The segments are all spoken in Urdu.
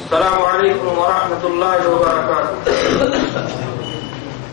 السلام علیکم ورحمۃ اللہ وبرکاتہ.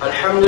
الحمد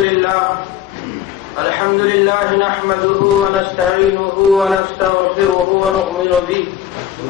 لله نحمده ونستعينه ونستغفره ونؤمن به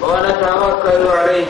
ونتوكل عليه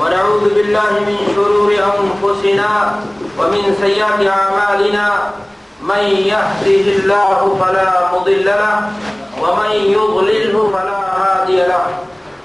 ونعوذ بالله من شرور أنفسنا ومن سيئات أعمالنا من يهده الله فلا مضل له ومن يضلله فلا هادي له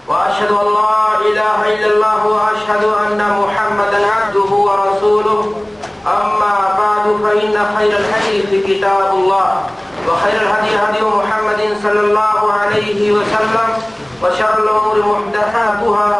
وأشهد أن لا إله إلا الله وأشهد أن محمدا عبده ورسوله. أما بعد فإن خير الحديث كتاب الله وخير الهدي هدي محمد صلى الله عليه وسلم وشر الأمور محدثاتها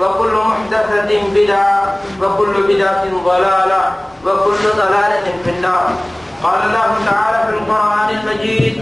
وكل محدثة بدعة وكل بدعة ضلالة وكل ضلالة في النار. قال الله تعالى في القرآن المجيد: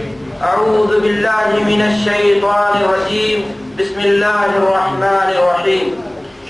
أعوذ بالله من الشيطان الرجيم بسم الله الرحمن الرحيم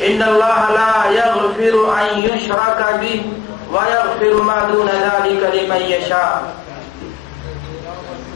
إن الله لا يغفر أن يشرك به ويغفر ما دون ذلك لمن يشاء.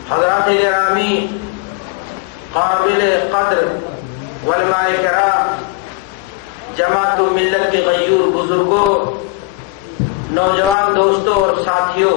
حضرات گرامی، قابل قدر علماء کرام، جماعت و ملت کے غیور بزرگوں، نوجوان دوستوں اور ساتھیوں،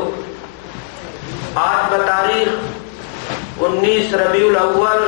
آج بتاریخ 19 ربیع الاول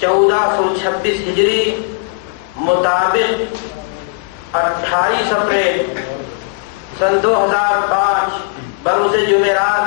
1426 ہجری مطابق 28 اپریل سن 2005 بروز جمعرات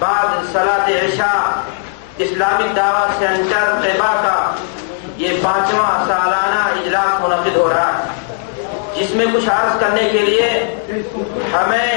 بعد صلاۃ عشاء اسلامک دعوت سینٹر طیبہ کا یہ 5واں سالانہ اجلاس منعقد ہو رہا ہے، جس میں کچھ عرض کرنے کے لیے ہمیں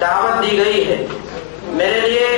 دعوت دی گئی ہے. میرے لیے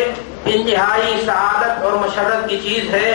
انتہائی سعادت اور مسرت کی چیز ہے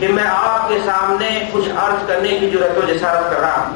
کہ میں آپ کے سامنے کچھ عرض کرنے کی جرأت و جسارت کر رہا ہوں.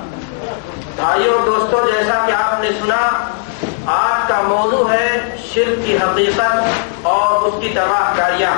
بھائیوں اور دوستوں، جیسا کہ آپ نے سنا، آج کا موضوع ہے شرک کی حقیقت اور اس کی تباہ کاریاں.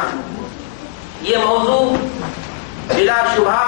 یہ موضوع بلا شبہ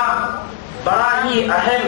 بڑا ہی اہم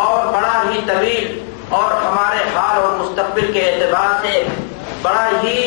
اور بڑا ہی طویل اور ہمارے حال اور مستقبل کے اعتبار سے بڑا ہی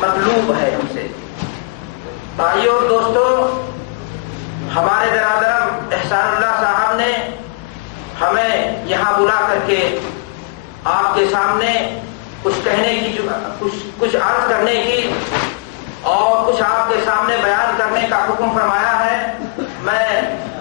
مطلوب ہے ہم سے. بھائیوں اور دوستوں، ہمارے برادرم احسان اللہ صاحب نے ہمیں یہاں بلا کر کے آپ کے سامنے کچھ کہنے کی، کچھ عرض کرنے کی اور کچھ آپ کے سامنے بیان کرنے کا حکم فرمایا ہے. میں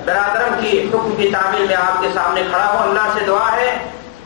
برادرم کی حکم کی تعمیل میں آپ کے سامنے کھڑا ہوں. اللہ سے دعا ہے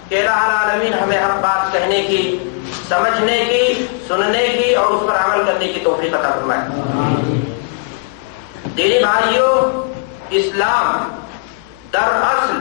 کہ الہ العالمین ہمیں ہر بات کہنے کی، سمجھنے کی، سننے کی اور اس پر عمل کرنے کی توفیق عطا فرمائے. دینی بھائیوں، اسلام دراصل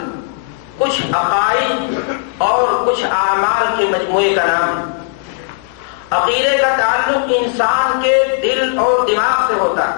کچھ عقائد اور کچھ اعمال کے مجموعے کا نام ہے. عقیدے کا تعلق انسان کے دل اور دماغ سے ہوتا ہے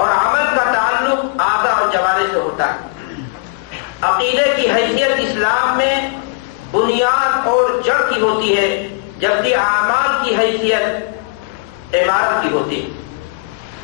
اور عمل کا تعلق اعضاء اور جوارح سے ہوتا ہے. عقیدے کی حیثیت اسلام میں بنیاد اور جڑ کی ہوتی ہے، جبکہ اعمال کی حیثیت عمارت کی ہوتی ہے.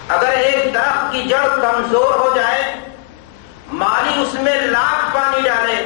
اگر ایک درخت کی جڑ کمزور ہو جائے، مالی اس میں لاکھ پانی ڈالے،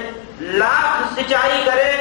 لاکھ سچائی کرے،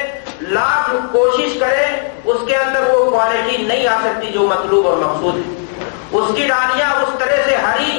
لاکھ کوشش کرے، اس کے اندر وہ کوالٹی نہیں آ سکتی جو مطلوب اور مقصود ہے. اس کی ڈالیاں اس طرح سے ہری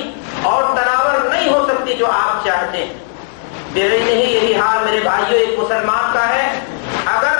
اور تناور نہیں ہو سکتی جو آپ چاہتے ہیں. یہی حال میرے بھائیوں ایک مسلمان کا ہے. اگر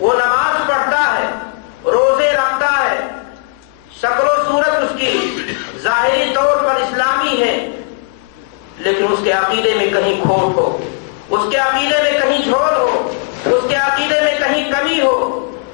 وہ نماز پڑھتا ہے، روزے رکھتا ہے، شکل و صورت اس کی ظاہری طور پر اسلامی ہے، لیکن اس کے عقیدے میں کہیں کھوٹ ہو، اس کے عقیدے میں کہیں جھول ہو، اس کے عقیدے میں کہیں کمی ہو،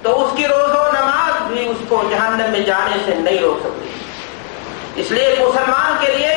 تو اس کی روزہ و نماز بھی اس کو جہنم میں جانے سے نہیں روک سکتی. اس لیے ایک مسلمان کے لیے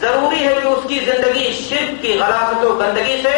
ضروری ہے کہ اس کی زندگی شرک کی غلاظت و گندگی سے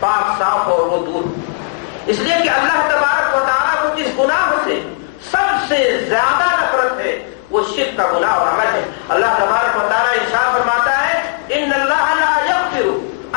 پاک صاف ہو اور وہ دور. اس لیے کہ اللہ تبارک و تعالیٰ کو جس گناہ سے سب سے زیادہ نفرت ہے وہ شرک کا گناہ اور عمل ہے. اللہ تبارک و تعالیٰ ارشاد فرماتا ہے: ان اللہ لا یغفر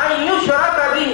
ان یشرک بہ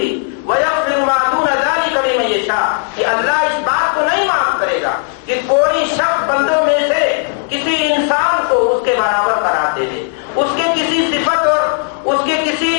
ویغفر ما دون ذلک لمن یشاء. کہ اللہ اس بات کو نہیں معاف کرے گا کہ کوئی شخص بندوں میں سے کسی انسان کو اس کے برابر قرار دے دے، اس کے کسی صفت اور اس کے کسی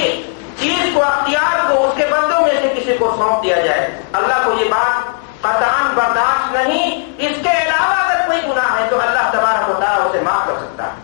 چیز کو، اختیار کو اس کے بندوں میں سے کسی کو سونپ دیا جائے. اللہ کو یہ بات قطعاً برداشت نہیں. اس کے علاوہ اگر کوئی گناہ ہے تو اللہ تبارک و تعالیٰ اسے معاف کر سکتا ہے.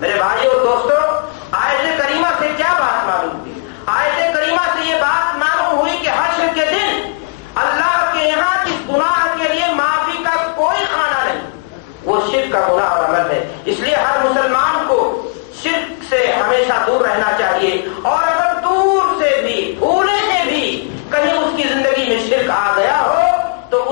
میرے بھائیوں اور دوستوں، آیت کریمہ سے کیا بات معلوم؟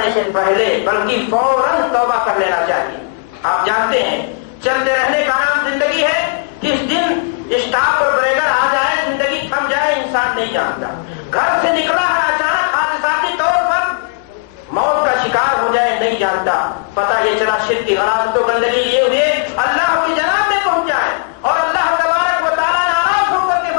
کرنے سے پہلے بلکہ فوراً توبہ کر لینا چاہیے. آپ جانتے ہیں چلتے رہنے کا نام زندگی ہے. کس دن اسٹاپ پر بریکر آ جائے, زندگی تھم جائے, انسان نہیں جانتا. گھر سے نکلا ہے اچانک حادثاتی طور پر موت کا شکار ہو جائے, نہیں جانتا. پتہ یہ چلا شرک کی غرض تو گندگی لیے ہوئے اللہ کی جناب میں پہنچ جائے اور اللہ تبارک و تعالیٰ ناراض ہو کر کے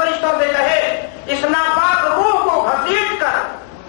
فرشتوں سے کہے اس ناپاک روح کو گھسیٹ کر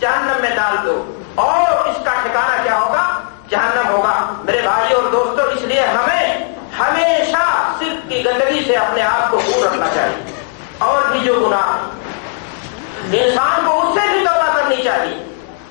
جہنم میں ڈال دو, اور اس کا ٹھکانہ کیا ہوگا؟ جہنم ہوگا. میرے بھائی اور دوستوں, اس لیے ہمیں ہمیشہ صرف کی گندگی سے اپنے آپ کو دور رکھنا چاہیے. اور بھی جو گناہ انسان کو اس سے بھی توبہ کرنی چاہیے,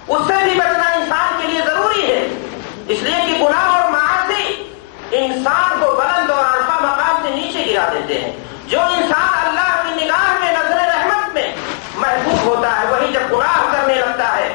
اس سے بھی بچنا انسان کے لیے ضروری ہے. اس لیے کہ گناہ اور معاصی انسان کو بلند اور عرفہ مقام سے نیچے گرا دیتے ہیں. جو انسان اللہ کی نگاہ میں نظر رحمت میں محبوب ہوتا ہے, وہی جب گناہ کرنے لگتا ہے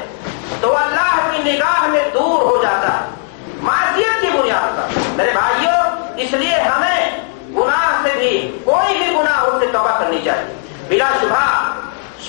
تو اللہ کی نگاہ میں دور ہو جاتا ہے معصیت کی بنیاد پر. میرے بھائیوں, اس لیے ہمیں گناہ سے بھی, کوئی بھی گناہ ہو, سے توبہ کرنی چاہیے. بلا شبہ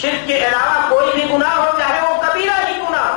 شرک کے علاوہ کوئی بھی گناہ ہو, چاہے وہ کبیرہ ہی گناہ,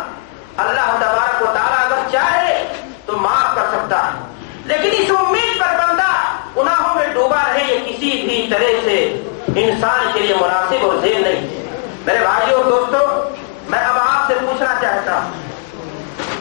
اللہ تبارک و تعالیٰ اگر چاہے تو معاف کر سکتا ہے. لیکن اس امید پر بندہ گناہوں میں ڈوبا رہے, یہ کسی بھی طرح سے انسان کے لیے مناسب اور زیب نہیں. میرے بھائیوں اور دوستوں, میں اب آپ سے پوچھنا چاہتا ہوں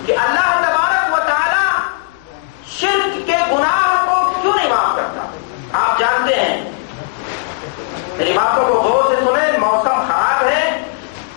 کہ اللہ تبارک و تعالیٰ شرک کے گناہ کو کیوں نہیں معاف کرتا؟ آپ جانتے ہیں, میری باتوں کو غور سے سنیں. موسم خراب ہے,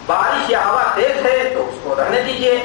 بارش یا ہوا تیز ہے, تو اس کو رہنے دیجیے.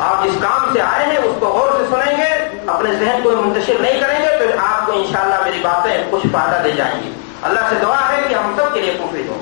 آپ جس کام سے آئے ہیں اس کو غور سے سنیں گے, اپنے ذہن کو منتشر نہیں کریں گے, تو آپ کو انشاءاللہ میری باتیں کچھ فائدہ دے جائیں گی. اللہ سے دعا ہے کہ ہم سب کے لیے مفید ہو.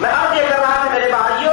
میں عرض یہ کر رہا تھا میرے بھائیوں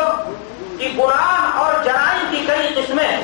کہ گناہ اور جرائم کی کئی قسمیں.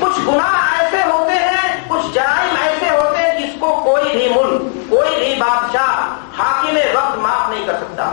کچھ گناہ ایسے ہوتے ہیں, کچھ جرائم ایسے ہوتے ہیں جس کو کوئی بھی ملک, کوئی بھی بادشاہ, حاکم وقت معاف نہیں کر سکتا,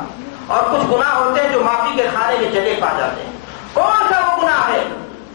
اور کچھ گناہ ہوتے ہیں جو معافی کے کھانے میں جگہ پا جاتے ہیں. کون سا وہ گناہ ہے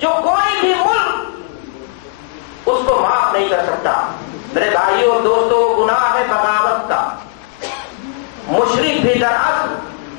جو کوئی بھی ملک اس کو معاف نہیں کر سکتا؟ میرے بھائیوں اور دوستوں, گناہ ہے بغاوت کا. مشرک بھی دراصل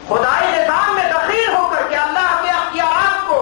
خدائی نظام میں دخیل ہو کر کے اللہ کے اختیارات کو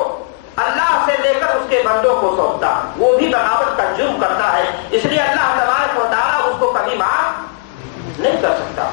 اللہ سے لے کر اس کے بندوں کو سونپتا, وہ بھی بغاوت کا جرم کرتا ہے. اس لیے اللہ تبارک و تعالیٰ اس کو کبھی معاف نہیں کر سکتا.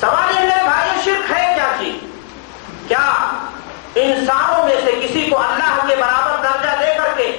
سوال یہ میرے بھائی, شرک ہے کیا چیز؟ کیا انسانوں میں سے کسی کو اللہ کے برابر درجہ دے کر کے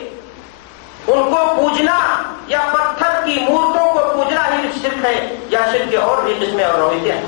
ان کو پوجنا یا پتھر کی مورتوں کو پوجنا ہی شرک ہے, یا شرک کے اور بھی قسمیں اور رویتے ہیں؟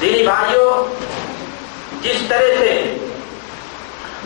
دینی بھائیوں, جس طرح سے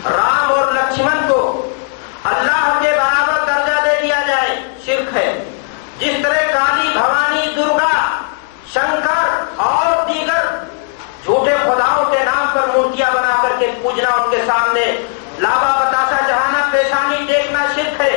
رام اور لکشمن کو اللہ کے برابر درجہ دے دیا جائے شرک ہے, جس طرح کالی, بھوانی, درگا, شنکر اور دیگر جھوٹے خداؤں کے نام پر مورتیاں بنا کر کے پوجنا, ان کے سامنے لابا بتاشا چڑھانا, پیشانی ٹیکنا شرک ہے.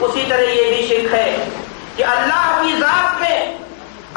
اسی طرح یہ بھی شرک ہے کہ اللہ کی ذات میں,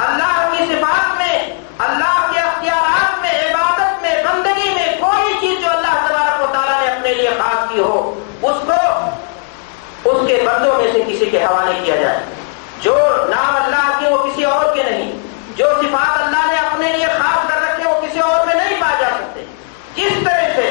اللہ کی صفات میں, اللہ کے اختیارات میں, عبادت میں, بندگی میں کوئی چیز جو اللہ تبارک و تعالیٰ نے اپنے لیے خاص کی ہو, اس کو اس کے بندوں میں سے کسی کے حوالے کیا جائے. جو نام اللہ کے وہ کسی اور کے نہیں, جو صفات اللہ نے اپنے لیے خاص کر رکھے وہ کسی اور میں نہیں پائے جا سکتے. کس طرح سے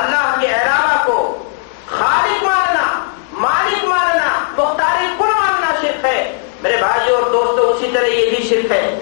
اللہ کے علاوہ کو خالق ماننا, مالک ماننا, مختاری کل ماننا شرک ہے. میرے بھائیوں اور دوستوں, اسی طرح یہ بھی شرک ہے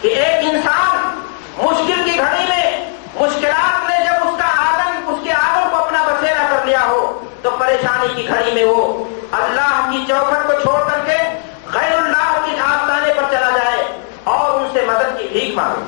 کہ ایک انسان مشکل کی گھڑی میں, مشکلات میں جب اس کا آدم, اس کے آدم کو اپنا بسیرا کر لیا ہو, تو پریشانی کی گھڑی میں وہ اللہ کی چوکھٹ کو چھوڑ کر کے غیر اللہ کی آستانے پر چلا جائے اور ان سے مدد کی بھیک مانگے.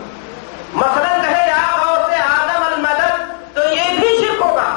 مثلا کہے یا غوث آدم المدد, تو یہ بھی شرک ہوگا.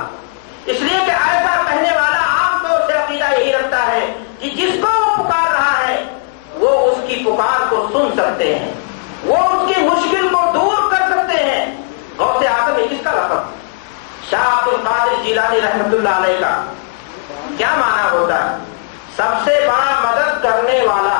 اس لیے کہ ایسا کہنے والا عام طور سے عقیدہ یہی رکھتا ہے کہ جس کو وہ پکار رہا ہے وہ اس کی پکار کو سن سکتے ہیں, وہ اس کی مشکل کو دور کر سکتے ہیں. غوث آدم ہے کس کا لقب؟ شاہ عبد القادر جیلانی رحمۃ اللہ علیہ کا کیا معنی ہوتا ہے؟ سب سے بڑا مدد کرنے والا.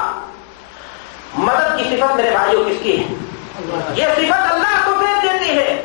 مدد کی صفت میرے بھائیوں کس کی ہے؟ یہ صفت اللہ کو دے دیتی ہے.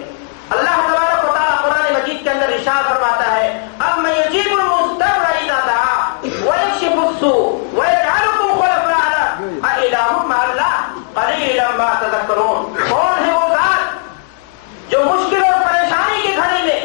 اللہ تبارک و تعالیٰ قرآن مجید کے اندر ارشاد فرماتا ہے, اب میں یجیب المضطر اذا دعا ویکشف السوء ویجعلکم خلفاء الارض االہ مع اللہ قلیلا ما تذکرون. کون ہے وہ ذات جو مشکل اور پریشانی کی گھڑی میں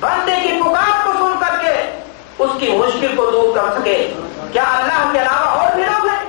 بندے کی پکار کو سن کر کے اس کی مشکل مشکل کو دور کر سکے؟ کیا اللہ کے علاوہ اور بھی لوگ ہیں؟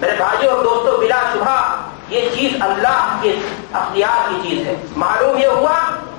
میرے بھائیوں اور دوستوں، بلا شبہ یہ چیز اللہ کے اختیار کی چیز ہے۔ معلوم یہ ہوا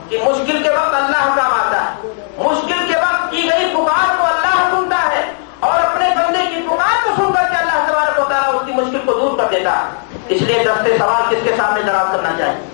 کہ مشکل کے وقت اللہ کام آتا ہے، مشکل کے وقت کی گئی پکار کو اللہ سنتا ہے، اور اپنے بندے کی پکار کو سن کر کے اللہ تبارک و تعالیٰ اس کی مشکل کو دور کر دیتا ہے۔ اس لیے دستے سوال کس کے سامنے دراز کرنا چاہیے؟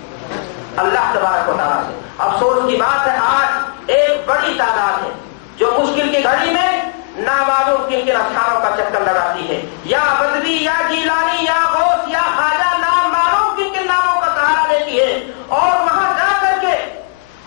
اللہ تبارک و تعالیٰ سے۔ افسوس کی بات ہے آج ایک بڑی تعداد ہے جو مشکل کی گھڑی میں نامعلوم کن کن استھانوں کا چکر لگاتی ہے، یا بدوی یا جیلانی یا غوث یا خواجہ، نام معلوم کن کن ناموں کا سہارا لیتی ہے اور وہاں جا کر کے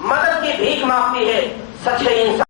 مدد کی بھیک مانگتی ہے۔ سچے انسان